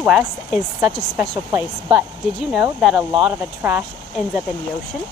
Key West is such a special place, but did you know that a lot of the trash ends up in the ocean?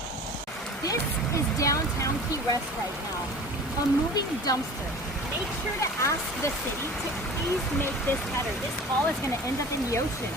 This is downtown Key West right now, a moving dumpster. Make sure to ask the city to please make this better. This all is going to end up in the ocean.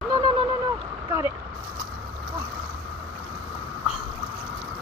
No. Got it.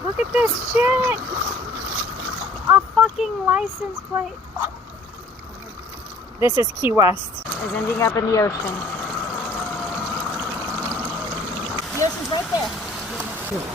Look at this shit! A fucking license plate. This is Key West. Is ending up in the ocean. The ocean's right there.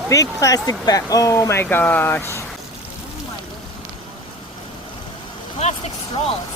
Big plastic bag. Oh my gosh. Oh my goodness. Plastic straws.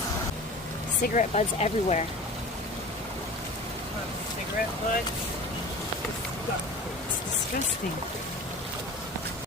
Cigarette butts everywhere. Cigarette butts. It's disgusting.